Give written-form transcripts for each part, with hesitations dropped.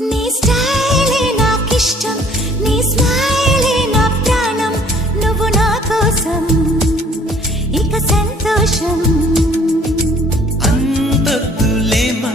నీ స్టైలే నాకిష్టం, నీ స్మైలే నా ప్రాణం, నువ్వు నా కోసం ఇక సంతోషం. అంతొద్దులేమా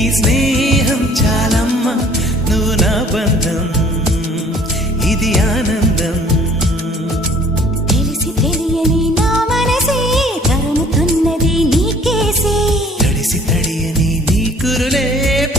ఈ స్నేహం చాలమ్మా, నువ్వు నా బంధం ఇది ఆనందం. తెలిసి తెలియని నా మనసే తరుముతున్నది నీకేసే, తడిసి తడియని నీ కురులే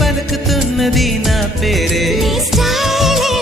పలుకుతున్నది నా పేరే. నీ స్టైలే